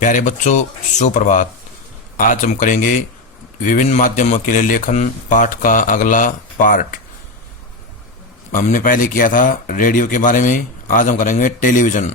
प्यारे बच्चों, सुप्रभात। आज हम करेंगे विभिन्न माध्यमों के लिए लेखन पाठ का अगला पार्ट। हमने पहले किया था रेडियो के बारे में, आज हम करेंगे टेलीविज़न।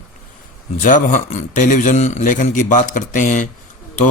जब हम टेलीविज़न लेखन की बात करते हैं तो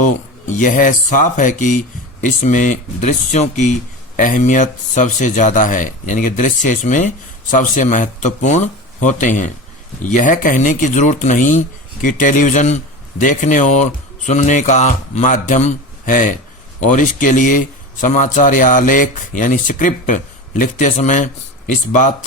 यह साफ है कि इसमें दृश्यों की अहमियत सबसे ज़्यादा है, यानी कि दृश्य इसमें सबसे महत्वपूर्ण होते हैं। यह कहने की ज़रूरत नहीं कि टेलीविज़न देखने और सुनने का माध्यम है और इसके लिए समाचार या लेख यानी स्क्रिप्ट लिखते समय इस बात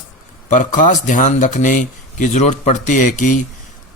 पर खास ध्यान रखने की ज़रूरत पड़ती है कि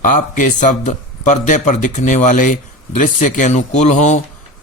आपके शब्द पर्दे पर दिखने वाले दृश्य के अनुकूल हों।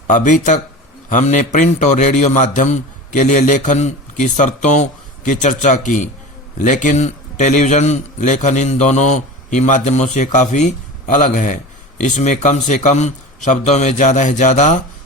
अभी तक हमने प्रिंट और रेडियो माध्यम के लिए लेखन की शर्तों की चर्चा की, लेकिन टेलीविज़न लेखन इन दोनों ही माध्यमों से काफ़ी अलग है। इसमें कम से कम शब्दों में ज़्यादा से ज़्यादा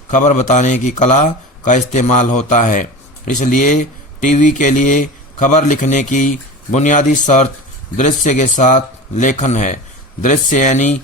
खबर बताने की कला का इस्तेमाल होता है। इसलिए टीवी के लिए खबर लिखने की बुनियादी शर्त दृश्य के साथ लेखन है। दृश्य यानी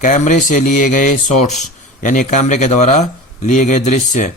कैमरे से लिए गए शॉट्स, यानी कैमरे के द्वारा लिए गए दृश्य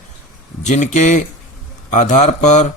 जिनके आधार पर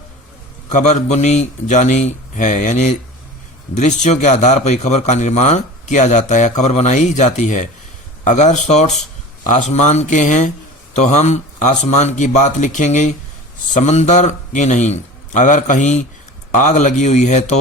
खबर बुनी जानी है, यानी दृश्यों के आधार पर खबर का निर्माण किया जाता है या खबर बनाई जाती है। अगर शॉट्स आसमान के हैं तो हम आसमान की बात लिखेंगे, समंदर की नहीं। अगर कहीं आग लगी हुई है तो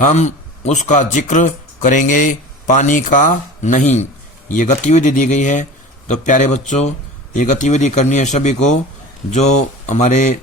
हम उसका जिक्र करेंगे, पानी का नहीं। ये गतिविधि दी गई है। तो प्यारे बच्चों, ये गतिविधि करनी है सभी को। जो हमारे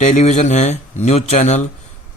टेलीविज़न है, न्यूज़ चैनल,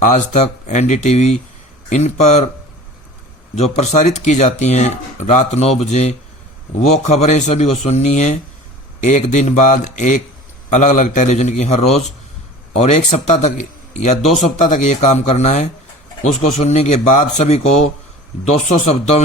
आज तक, एनडीटीवी, इन पर जो प्रसारित की जाती हैं रात 9 बजे, वो खबरें सभी को सुननी है। एक दिन बाद एक अलग अलग टेलीविज़न की हर रोज़, और 1 सप्ताह तक या 2 सप्ताह तक ये काम करना है। उसको सुनने के बाद सभी को 200 शब्दों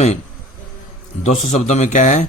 में क्या है,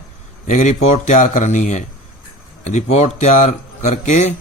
एक रिपोर्ट तैयार करनी है। रिपोर्ट तैयार करके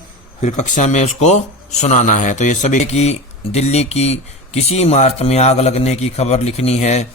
फिर कक्षा में उसको सुनाना है। तो ये सभी की दिल्ली की किसी इमारत में आग लगने की खबर लिखनी है।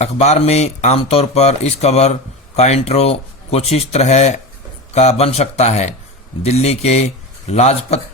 अखबार में आमतौर पर इस खबर का इंट्रो कुछ इस तरह का बन सकता है। दिल्ली के लाजपत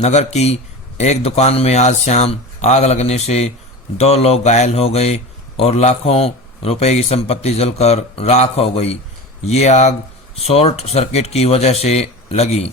नगर की एक दुकान में आज शाम आग लगने से 2 लोग घायल हो गए और लाखों रुपए की संपत्ति जलकर राख हो गई। ये आग शॉर्ट सर्किट की वजह से लगी।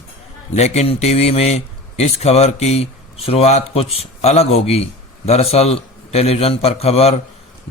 लेकिन टीवी में इस खबर की शुरुआत कुछ अलग होगी। दरअसल टेलीविज़न पर खबर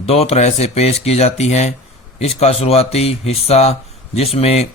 2 तरह से पेश की जाती है। इसका शुरुआती हिस्सा, जिसमें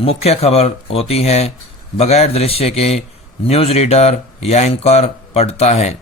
मुख्य खबर होती है, बगैर दृश्य के न्यूज़ रीडर या एंकर पढ़ता है।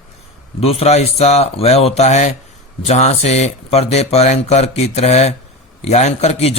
दूसरा हिस्सा वह होता है जहां से पर्दे पर एंकर की तरह या एंकर की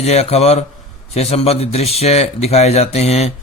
जगह खबर से संबंधित दृश्य दिखाए जाते हैं।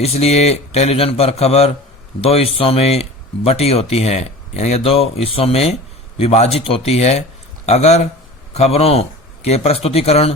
इसलिए टेलीविज़न पर खबर 2 हिस्सों में बटी होती है, यानी 2 हिस्सों में विभाजित होती है। अगर खबरों के प्रस्तुतिकरण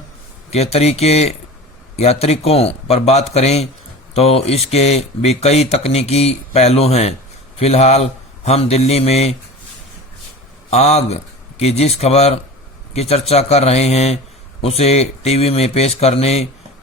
के तरीकों पर बात करें तो इसके भी कई तकनीकी पहलू हैं। फिलहाल हम दिल्ली में आग की जिस खबर की चर्चा कर रहे हैं उसे टीवी में पेश करने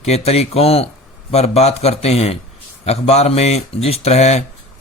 के तरीकों पर बात करते हैं। अखबार में जिस तरह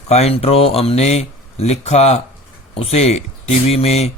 का इंट्रो हमने लिखा उसे टीवी में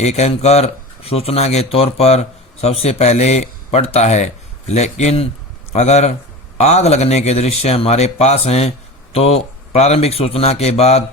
एक एंकर सूचना के तौर पर सबसे पहले पढ़ता है। लेकिन अगर आग लगने के दृश्य हमारे पास हैं तो प्रारंभिक सूचना के बाद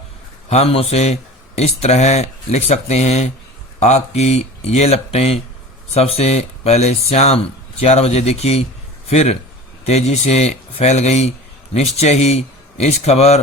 हम उसे इस तरह लिख सकते हैं, आग की ये लपटें सबसे पहले शाम 4 बजे दिखी, फिर तेजी से फैल गई। निश्चय ही इस खबर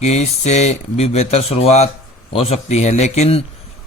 की इससे भी बेहतर शुरुआत हो सकती है, लेकिन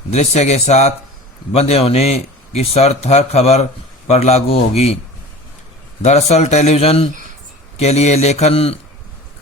दृश्य के साथ बंधे होने की शर्त हर खबर पर लागू होगी। दरअसल टेलीविज़न के लिए लेखन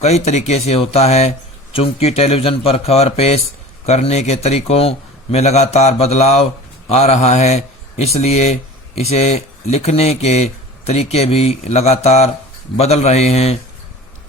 कई तरीके से होता है। चूंकि टेलीविज़न पर खबर पेश करने के तरीकों में लगातार बदलाव आ रहा है, इसलिए इसे लिखने के तरीके भी लगातार बदल रहे हैं।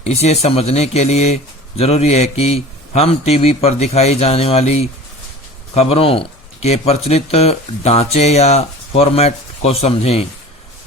इसे समझने के लिए ज़रूरी है कि हम टीवी पर दिखाई जाने वाली खबरों के प्रचलित ढांचे या फॉर्मेट को समझें।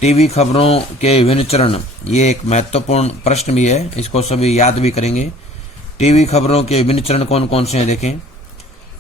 टीवी खबरों के विभिन्न चरण, ये एक महत्वपूर्ण प्रश्न भी है, इसको सभी याद भी करेंगे। टीवी खबरों के विभिन्न चरण कौन कौन से हैं देखें।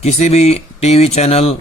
किसी भी टीवी चैनल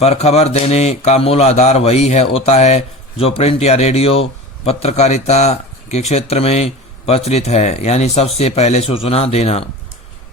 पर खबर देने का मूल आधार वही है होता है जो प्रिंट या रेडियो पत्रकारिता के क्षेत्र में प्रचलित है, यानी सबसे पहले सूचना देना।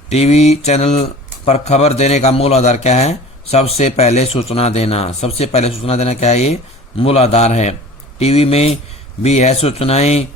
टीवी चैनल पर खबर देने का मूल आधार क्या है? सबसे पहले सूचना देना। सबसे पहले सूचना देना क्या है? ये मूल आधार है। टीवी में भी यह सूचनाएं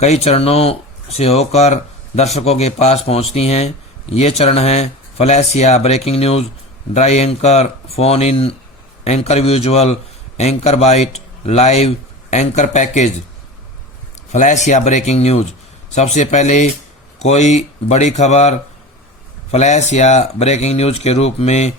कई चरणों से होकर दर्शकों के पास पहुंचती हैं। ये चरण हैं फ्लैश या breaking news, dry anchor, phone in, anchor visual, anchor bite, live, anchor package. Flash या ब्रेकिंग न्यूज, सबसे पहले कोई बड़ी खबर फ्लैश या ब्रेकिंग न्यूज के रूप में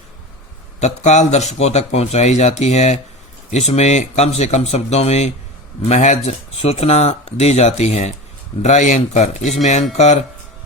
तत्काल दर्शकों तक पहुंचाई जाती है। इसमें कम से कम शब्दों में महज सूचना दी जाती है। ड्राई एंकर, इसमें एंकर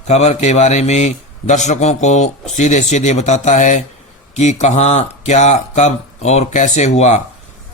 खबर के बारे में दर्शकों को सीधे सीधे बताता है कि कहाँ, क्या, कब और कैसे हुआ।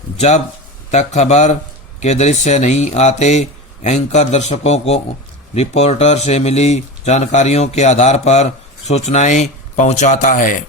जब तक खबर के दृश्य नहीं आते, एंकर दर्शकों को रिपोर्टर से मिली जानकारियों के आधार पर सूचनाएं पहुंचाता है।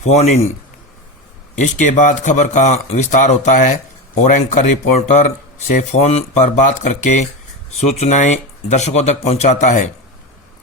फोन इन, इसके बाद खबर का विस्तार होता है और एंकर रिपोर्टर से फोन पर बात करके सूचनाएं दर्शकों तक पहुंचाता है।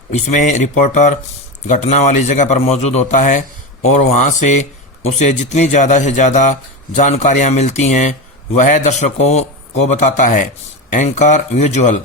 इसमें रिपोर्टर घटना वाली जगह पर मौजूद होता है और वहां से उसे जितनी ज़्यादा से ज़्यादा जानकारियां मिलती हैं वह दर्शकों को बताता है। एंकर विजुअल,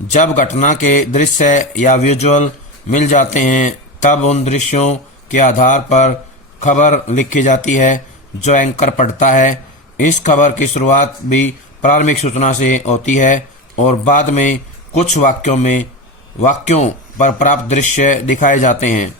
जब घटना के दृश्य या विजुअल मिल जाते हैं तब उन दृश्यों के आधार पर खबर लिखी जाती है जो एंकर पढ़ता है। इस खबर की शुरुआत भी प्रारंभिक सूचना से होती है और बाद में कुछ वाक्यों पर प्राप्त दृश्य दिखाए जाते हैं।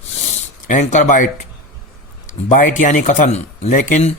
एंकर बाइट, बाइट यानी कथन, लेकिन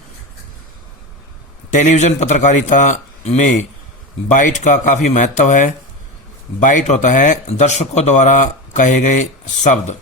टेलीविजन पत्रकारिता में बाइट का काफी महत्व है। बाइट होता है दर्शकों द्वारा कहे गए शब्द।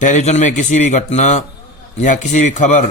टेलीविजन में किसी भी घटना या किसी भी खबर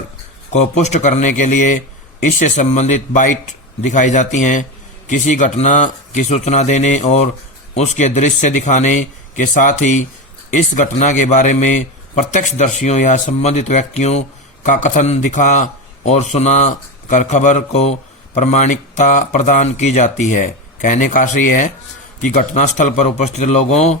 को पुष्ट करने के लिए इससे संबंधित बाइट दिखाई जाती हैं। किसी घटना की सूचना देने और उसके दृश्य दिखाने के साथ ही इस घटना के बारे में प्रत्यक्षदर्शियों या संबंधित व्यक्तियों का कथन दिखा और सुना कर खबर को प्रामाणिकता प्रदान की जाती है। कहने का आशय है कि घटनास्थल पर उपस्थित लोगों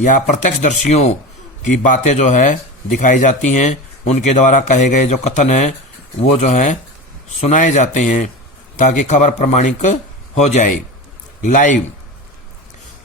या प्रत्यक्षदर्शियों की बातें जो है दिखाई जाती हैं, उनके द्वारा कहे गए जो कथन है वो जो है सुनाए जाते हैं ताकि खबर प्रामाणिक हो जाए। लाइव,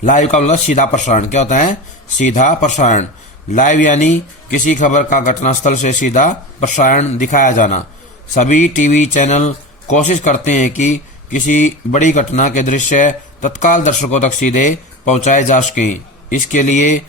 लाइव का मतलब सीधा प्रसारण। क्या होता है? सीधा प्रसारण। लाइव यानी किसी खबर का घटनास्थल से सीधा प्रसारण दिखाया जाना। सभी टीवी चैनल कोशिश करते हैं कि किसी बड़ी घटना के दृश्य तत्काल दर्शकों तक सीधे पहुंचाए जा सकें। इसके लिए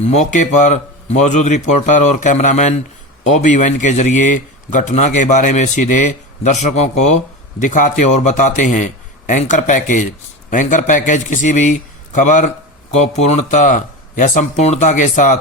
मौके पर मौजूद रिपोर्टर और कैमरामैन OB1 के जरिए घटना के बारे में सीधे दर्शकों को दिखाते और बताते हैं। एंकर पैकेज, एंकर पैकेज किसी भी खबर को पूर्णता या संपूर्णता के साथ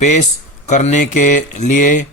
पेश करने के लिए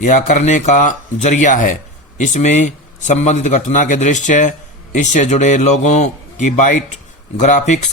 या करने का जरिया है। इसमें संबंधित घटना के दृश्य, इससे जुड़े लोगों की बाइट, ग्राफिक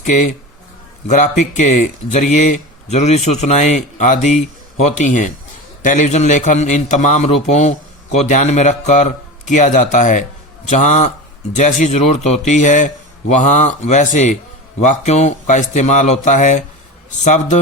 के जरिए जरूरी सूचनाएं आदि होती हैं। टेलीविजन लेखन इन तमाम रूपों को ध्यान में रखकर किया जाता है। जहां जैसी जरूरत होती है वहां वैसे वाक्यों का इस्तेमाल होता है। शब्द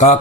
का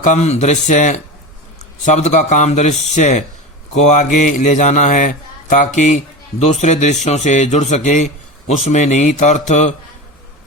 काम दृश्य को आगे ले जाना है ताकि दूसरे दृश्यों से जुड़ सके। उसमें निहित अर्थ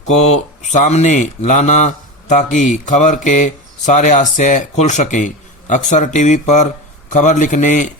को सामने लाना ताकि खबर के सारे हास्य खुल सकें। अक्सर टीवी पर खबर लिखने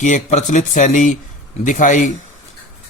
की एक प्रचलित शैली दिखाई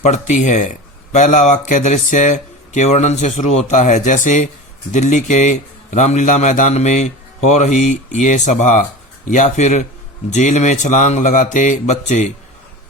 पड़ती है। पहला वाक्य दृश्य के वर्णन से शुरू होता है, जैसे दिल्ली के रामलीला मैदान में हो रही ये सभा, या फिर जेल में छलांग लगाते बच्चे।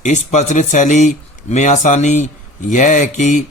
इस प्रचलित शैली में आसानी यह है कि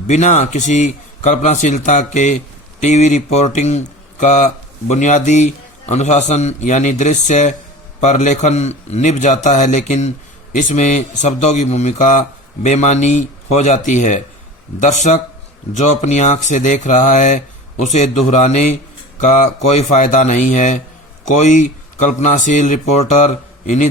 बिना किसी कल्पनाशीलता के टीवी रिपोर्टिंग का बुनियादी अनुशासन यानी दृश्य पर लेखन निभ जाता है, लेकिन इसमें शब्दों की भूमिका बेमानी हो जाती है। दर्शक जो अपनी आंख से देख रहा है उसे दोहराने का कोई फायदा नहीं है। कोई कल्पनाशील रिपोर्टर इन्हीं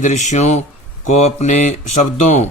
दृश्यों को अपने शब्दों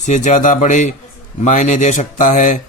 से ज्यादा बड़े मायने दे सकता है।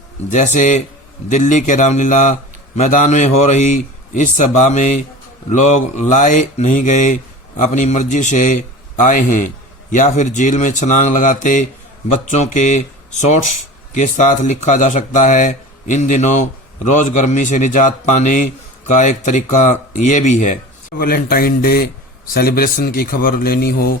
जैसे दिल्ली के रामलीला मैदान में हो रही इस सभा में लोग लाए नहीं गए, अपनी मर्जी से आए हैं। या फिर झील में छलांग लगाते बच्चों के शॉर्ट्स के साथ लिखा जा सकता है, इन दिनों रोज गर्मी से निजात पाने का एक तरीका ये भी है। वैलेंटाइन डे सेलिब्रेशन की खबर लेनी हो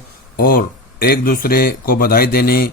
और एक दूसरे को बधाई देने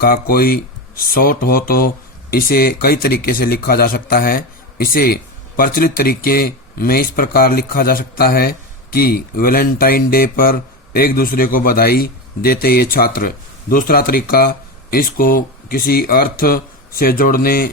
का कोई शॉट हो तो इसे कई तरीके से लिखा जा सकता है। इसे प्रचलित तरीके में इस प्रकार लिखा जा सकता है कि वैलेंटाइन डे पर एक दूसरे को बधाई देते ये छात्र। दूसरा तरीका इसको किसी अर्थ से जोड़ने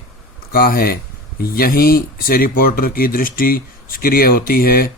का है। यहीं से रिपोर्टर की दृष्टि सक्रिय होती है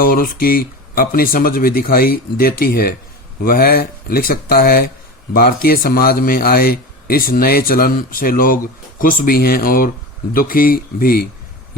और उसकी अपनी समझ भी दिखाई देती है। वह लिख सकता है, भारतीय समाज में आए इस नए चलन से लोग खुश भी हैं और दुखी भी।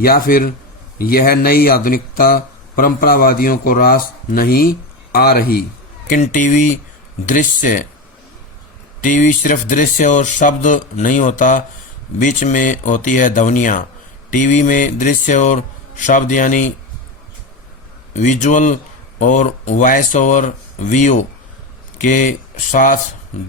या फिर यह नई आधुनिकता परंपरावादियों को रास नहीं आ रही। लेकिन टीवी सिर्फ दृश्य और शब्द नहीं होता, बीच में होती है ध्वनियाँ। टीवी में दृश्य और शब्द यानी विजुअल और वॉइस ओवर वीओ के साथ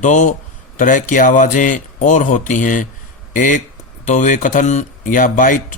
दो तरह की आवाज़ें और होती हैं। एक तो वे कथन या बाइट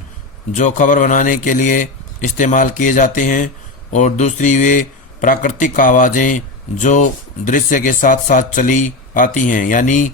जो खबर बनाने के लिए इस्तेमाल किए जाते हैं, और दूसरी वे प्राकृतिक आवाज़ें जो दृश्य के साथ साथ चली आती हैं, यानी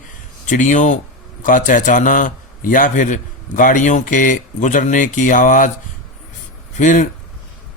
चिड़ियों का चहचहाना या फिर गाड़ियों के गुजरने की आवाज़,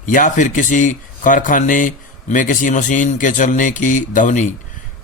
या फिर किसी कारखाने में किसी मशीन के चलने की ध्वनि।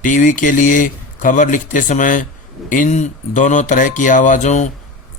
टीवी के लिए खबर लिखते समय इन दोनों तरह की आवाज़ों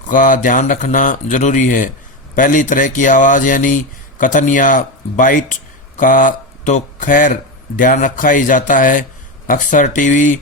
का ध्यान रखना जरूरी है। पहली तरह की आवाज़ यानी कथन या बाइट का तो खैर ध्यान रखा ही जाता है। अक्सर टीवी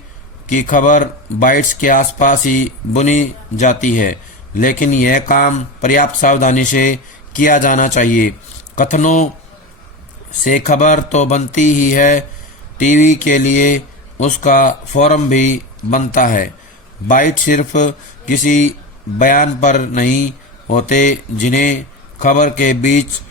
की खबर बाइट्स के आसपास ही बुनी जाती है, लेकिन यह काम पर्याप्त सावधानी से किया जाना चाहिए। कथनों से खबर तो बनती ही है, टीवी के लिए उसका फॉर्म भी बनता है। बाइट सिर्फ किसी बयान पर नहीं होते जिन्हें खबर के बीच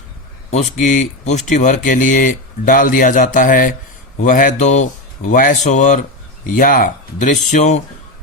उसकी पुष्टि भर के लिए डाल दिया जाता है। वह दो वॉइस ओवर या दृश्यों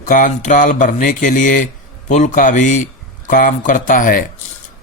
का अंतराल भरने के लिए पुल का भी काम करता है।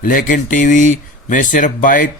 लेकिन टीवी में सिर्फ बाइट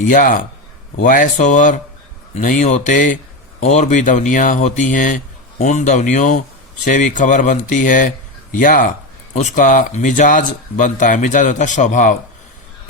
या वॉइस ओवर नहीं होते, और भी ध्वनियाँ होती हैं। उन ध्वनियों से भी खबर बनती है या उसका मिजाज बनता है। मिजाज होता है स्वभाव।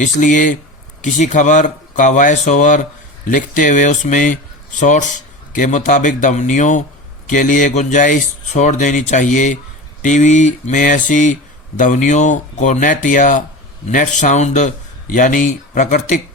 इसलिए किसी खबर का वॉइस ओवर लिखते हुए उसमें शॉर्ट्स के मुताबिक ध्वनियों के लिए गुंजाइश छोड़ देनी चाहिए। टीवी में ऐसी ध्वनियों को नेट साउंड यानी प्राकृतिक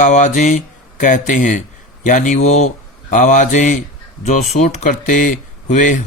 आवाज़ें कहते हैं, यानी वो आवाज़ें जो शूट करते हुए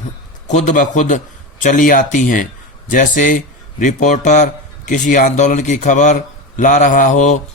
खुद ब खुद चली आती हैं। जैसे रिपोर्टर किसी आंदोलन की खबर ला रहा हो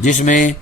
जिसमें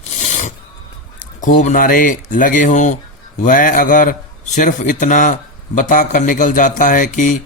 खूब नारे लगे हों, वह अगर सिर्फ इतना बता कर निकल जाता है कि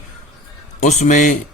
उसमें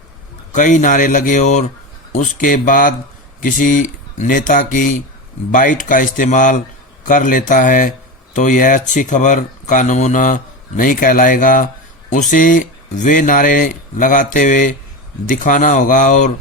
कई नारे लगे और उसके बाद किसी नेता की बाइट का इस्तेमाल कर लेता है, तो यह अच्छी खबर का नमूना नहीं कहलाएगा। उसे वे नारे लगाते हुए दिखाना होगा और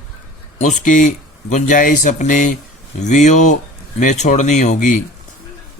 उसकी गुंजाइश अपने वीओ में छोड़नी होगी।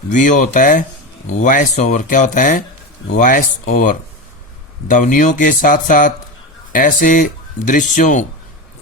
वीओ होता है वॉइस ओवर। क्या होता है? Voice over. ध्वनियों के साथ साथ ऐसे दृश्यों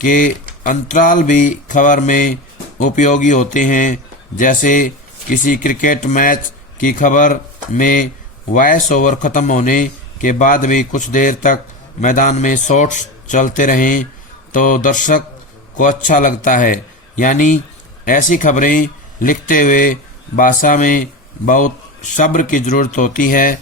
के अंतराल भी खबर में उपयोगी होते हैं। जैसे किसी क्रिकेट मैच की खबर में वॉइस ओवर खत्म होने के बाद भी कुछ देर तक मैदान में शॉट्स चलते रहें तो दर्शक को अच्छा लगता है। यानी ऐसी खबरें लिखते हुए भाषा में बहुत सब्र की जरूरत होती है।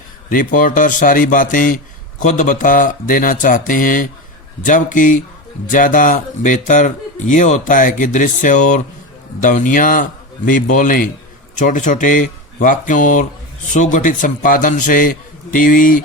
रिपोर्टर सारी बातें खुद बता देना चाहते हैं, जबकि ज़्यादा बेहतर ये होता है कि दृश्य और ध्वनियाँ भी बोलें। छोटे छोटे वाक्यों और सुगठित संपादन से टीवी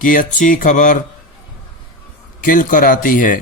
की अच्छी खबर खिल कर आती है।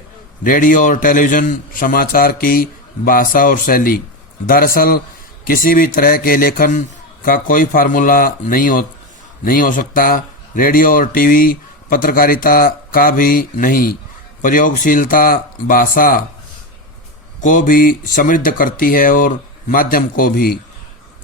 रेडियो और टेलीविज़न समाचार की भाषा और शैली। दरअसल किसी भी तरह के लेखन का कोई फार्मूला नहीं हो सकता। रेडियो और टीवी पत्रकारिता का भी नहीं। प्रयोगशीलता भाषा को भी समृद्ध करती है और माध्यम को भी।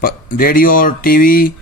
रेडियो और टीवी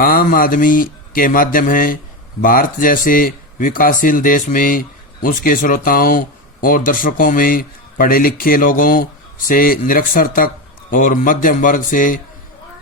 आम आदमी के माध्यम हैं। भारत जैसे विकासशील देश में उसके श्रोताओं और दर्शकों में पढ़े लिखे लोगों से निरक्षर तक और मध्यम वर्ग से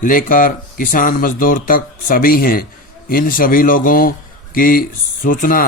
लेकर किसान मजदूर तक सभी हैं। इन सभी लोगों की सूचना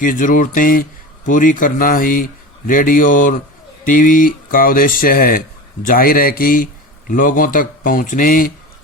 की ज़रूरतें पूरी करना ही रेडियो और टीवी का उद्देश्य है। जाहिर है कि लोगों तक पहुंचने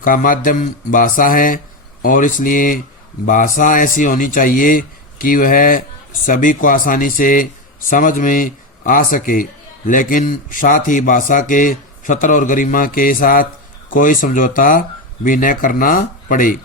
का माध्यम भाषा है और इसलिए भाषा ऐसी होनी चाहिए कि वह सभी को आसानी से समझ में आ सके, लेकिन साथ ही भाषा के सत्र और गरिमा के साथ कोई समझौता भी न करना पड़े।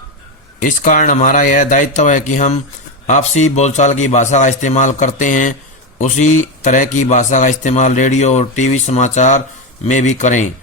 इस कारण हमारा यह दायित्व है कि हम आपसी बोलचाल की भाषा का इस्तेमाल करते हैं, उसी तरह की भाषा का इस्तेमाल रेडियो और टीवी समाचार में भी करें।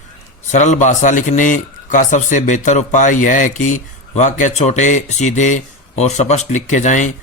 सरल भाषा लिखने का सबसे बेहतर उपाय यह है कि वाक्य छोटे, सीधे और स्पष्ट लिखे जाएं।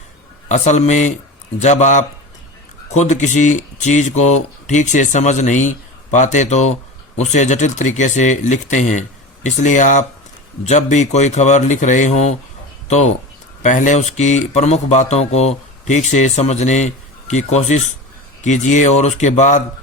असल में जब आप खुद किसी चीज़ को ठीक से समझ नहीं पाते तो उसे जटिल तरीके से लिखते हैं। इसलिए आप जब भी कोई खबर लिख रहे हों तो पहले उसकी प्रमुख बातों को ठीक से समझने की कोशिश कीजिए और उसके बाद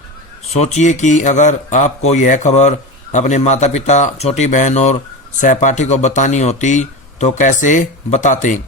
सोचिए कि अगर आपको यह खबर अपने माता पिता, छोटी बहन और सहपाठी को बतानी होती तो कैसे बताते।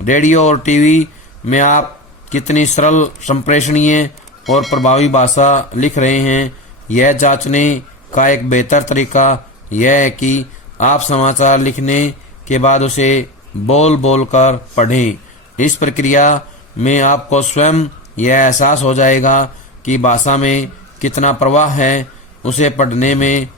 रेडियो और टीवी में आप कितनी सरल, संप्रेषणीय और प्रभावी भाषा लिख रहे हैं, यह जांचने का एक बेहतर तरीका यह है कि आप समाचार लिखने के बाद उसे बोल बोल कर पढ़ें। इस प्रक्रिया में आपको स्वयं यह एहसास हो जाएगा कि भाषा में कितना प्रवाह है। उसे पढ़ने में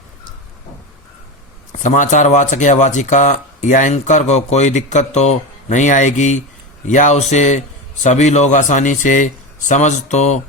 समाचार वाचक या वाचिका या एंकर को कोई दिक्कत तो नहीं आएगी, या उसे सभी लोग आसानी से समझ तो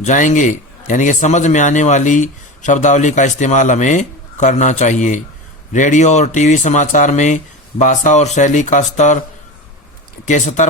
जाएंगे। यानी कि समझ में आने वाली शब्दावली का इस्तेमाल हमें करना चाहिए। रेडियो और टीवी समाचार में भाषा और शैली का स्तर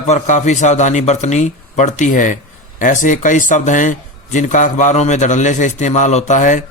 पर काफ़ी सावधानी बरतनी पड़ती है। ऐसे कई शब्द हैं जिनका अखबारों में धड़ल्ले से इस्तेमाल होता है,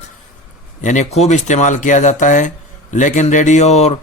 यानी खूब इस्तेमाल किया जाता है, लेकिन रेडियो और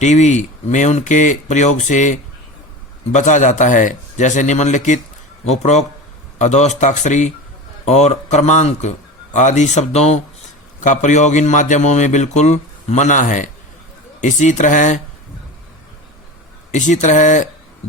टीवी में उनके प्रयोग से बचा जाता है। जैसे निम्नलिखित, उपरोक्त, अधोस्ताक्षरी और क्रमांक आदि शब्दों का प्रयोग इन माध्यमों में बिल्कुल मना है। इसी तरह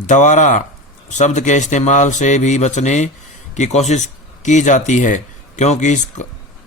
दोबारा शब्द के इस्तेमाल से भी बचने की कोशिश की जाती है, क्योंकि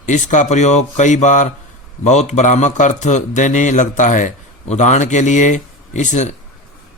इसका प्रयोग कई बार बहुत भ्रामक अर्थ देने लगता है। उदाहरण के लिए इस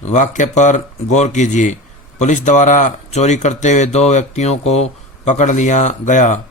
वाक्य पर गौर कीजिए। पुलिस द्वारा चोरी करते हुए 2 व्यक्तियों को पकड़ लिया गया।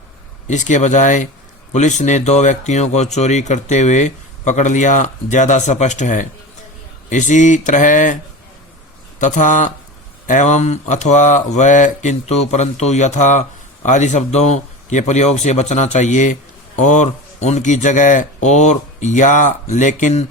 इसके बजाय पुलिस ने 2 व्यक्तियों को चोरी करते हुए पकड़ लिया ज़्यादा स्पष्ट है। इसी तरह तथा, एवं, अथवा, वह, किंतु, परंतु, यथा आदि शब्दों के प्रयोग से बचना चाहिए और उनकी जगह और, या, लेकिन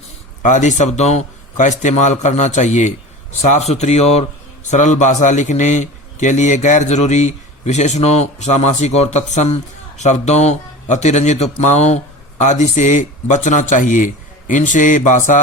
आदि शब्दों का इस्तेमाल करना चाहिए। साफ सुथरी और सरल भाषा लिखने के लिए गैर जरूरी विशेषणों, सामासिक और तत्सम शब्दों, अतिरंजित उपमाओं आदि से बचना चाहिए। इनसे भाषा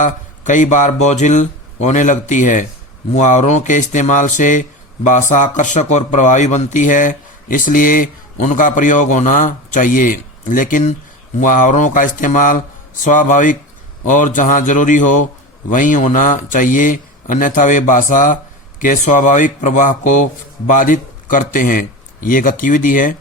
कई बार बोझिल होने लगती है। मुहावरों के इस्तेमाल से भाषा आकर्षक और प्रभावी बनती है, इसलिए उनका प्रयोग होना चाहिए, लेकिन मुहावरों का इस्तेमाल स्वाभाविक और जहाँ जरूरी हो वहीं होना चाहिए, अन्यथा वे भाषा के स्वाभाविक प्रवाह को बाधित करते हैं। ये गतिविधि है।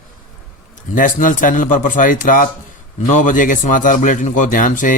नेशनल चैनल पर प्रसारित रात 9 बजे के समाचार बुलेटिन को ध्यान से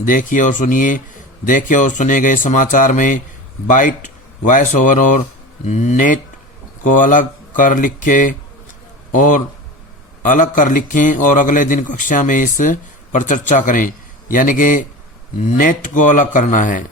देखिए और सुनिए। देखे और सुने गए समाचार में बाइट, वॉइस ओवर और नेट को अलग कर लिखें और अगले दिन कक्षा में इस पर चर्चा करें। यानी कि नेट को अलग करना है,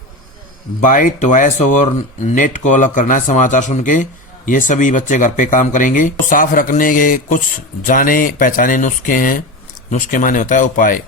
बाइट वॉइस ओवर नेट को अलग करना है समाचार सुन के। ये सभी बच्चे घर पे काम करेंगे। तो साफ रखने के कुछ जाने पहचाने नुस्खे हैं। नुस्खे माने होता है उपाय।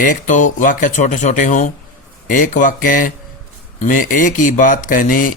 एक तो वाक्य छोटे छोटे हों, एक वाक्य में एक ही बात कहने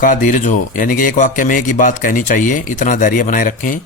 का धीरज हो, यानी कि एक वाक्य में एक ही बात कहनी चाहिए, इतना धैर्य बनाए रखें।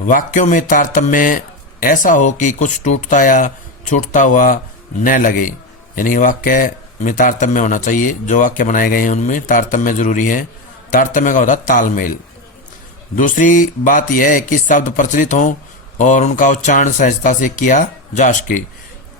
वाक्यों में तारतम्य ऐसा हो कि कुछ टूटता या छूटता हुआ न लगे, यानी वाक्य में तारतम्य होना चाहिए। जो वाक्य बनाए गए हैं उनमें तारतम्य जरूरी है। तारतम्य का होता है तालमेल। दूसरी बात यह है कि शब्द प्रचलित हों और उनका उच्चारण सहजता से किया जा सके।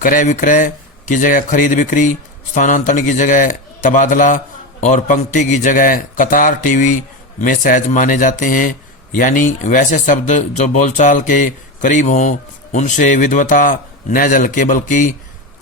क्रय विक्रय की जगह खरीद बिक्री, स्थानांतरण की जगह तबादला और पंक्ति की जगह कतार टीवी में सहज माने जाते हैं। यानी वैसे शब्द जो बोलचाल के करीब हों, उनसे विद्वता न झलके बल्कि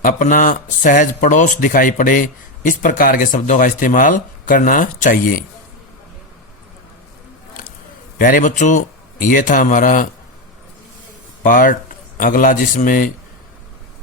अपना सहज पड़ोस दिखाई पड़े, इस प्रकार के शब्दों का इस्तेमाल करना चाहिए। प्यारे बच्चों, ये था हमारा पार्ट अगला, जिसमें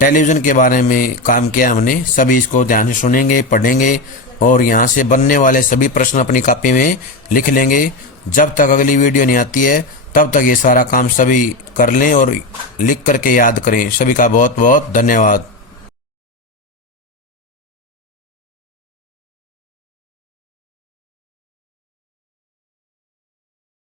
टेलीविज़न के बारे में काम किया हमने। सभी इसको ध्यान से सुनेंगे, पढ़ेंगे और यहाँ से बनने वाले सभी प्रश्न अपनी कॉपी में लिख लेंगे। जब तक अगली वीडियो नहीं आती है तब तक ये सारा काम सभी कर लें और लिख करके याद करें। सभी का बहुत बहुत धन्यवाद।